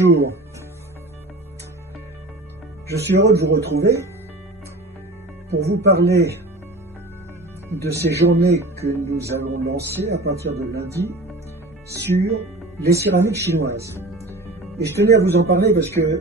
Bonjour, je suis heureux de vous retrouver pour vous parler de ces journées que nous allons lancer à partir de lundi sur les céramiques chinoises. Et je tenais à vous en parler parce que,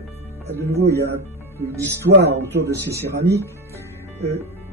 de nouveau, il y a une histoire autour de ces céramiques.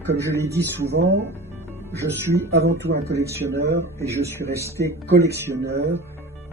Comme je l'ai dit souvent, je suis avant tout un collectionneur et je suis resté collectionneur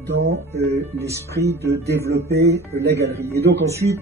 dans l'esprit de développer la galerie et donc ensuite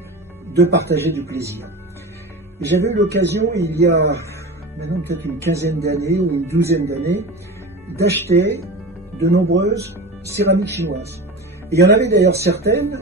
de partager du plaisir. J'avais eu l'occasion il y a maintenant peut-être une quinzaine d'années ou une douzaine d'années d'acheter de nombreuses céramiques chinoises. Et il y en avait d'ailleurs certaines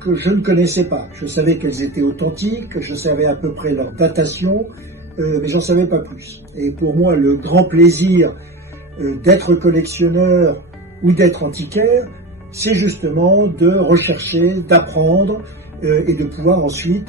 que je ne connaissais pas. Je savais qu'elles étaient authentiques, je savais à peu près leur datation, mais j'en savais pas plus. Et pour moi, le grand plaisir d'être collectionneur ou d'être antiquaire, c'est justement de rechercher, d'apprendre et de pouvoir ensuite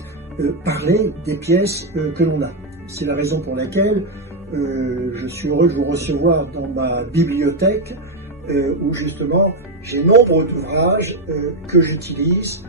parler des pièces que l'on a. C'est la raison pour laquelle je suis heureux de vous recevoir dans ma bibliothèque où justement j'ai nombre d'ouvrages que j'utilise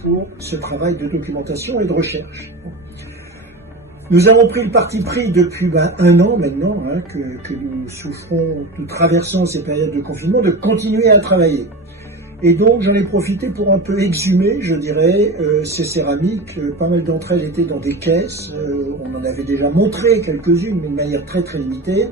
pour ce travail de documentation et de recherche. Nous avons pris le parti pris depuis un an maintenant que nous traversons ces périodes de confinement, de continuer à travailler. Et donc j'en ai profité pour un peu exhumer, je dirais, ces céramiques. Pas mal d'entre elles étaient dans des caisses. On en avait déjà montré quelques-unes, mais de manière très très limitée.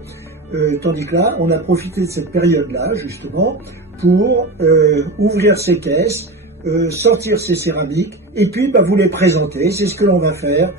Tandis que là, on a profité de cette période-là, justement, pour ouvrir ces caisses, sortir ces céramiques, et puis vous les présenter. C'est ce que l'on va faire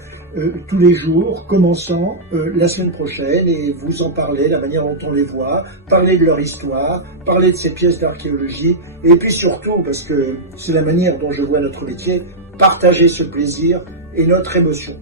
tous les jours, commençant la semaine prochaine, et vous en parler, la manière dont on les voit, parler de leur histoire, parler de ces pièces d'archéologie, et puis surtout, parce que c'est la manière dont je vois notre métier, partager ce plaisir et notre émotion.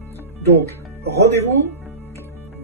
Donc, rendez-vous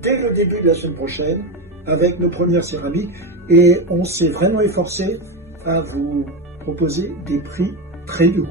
dès le début de la semaine prochaine avec nos premières céramiques, et on s'est vraiment efforcé à vous proposer des prix très doux.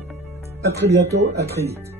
À très bientôt, à très vite.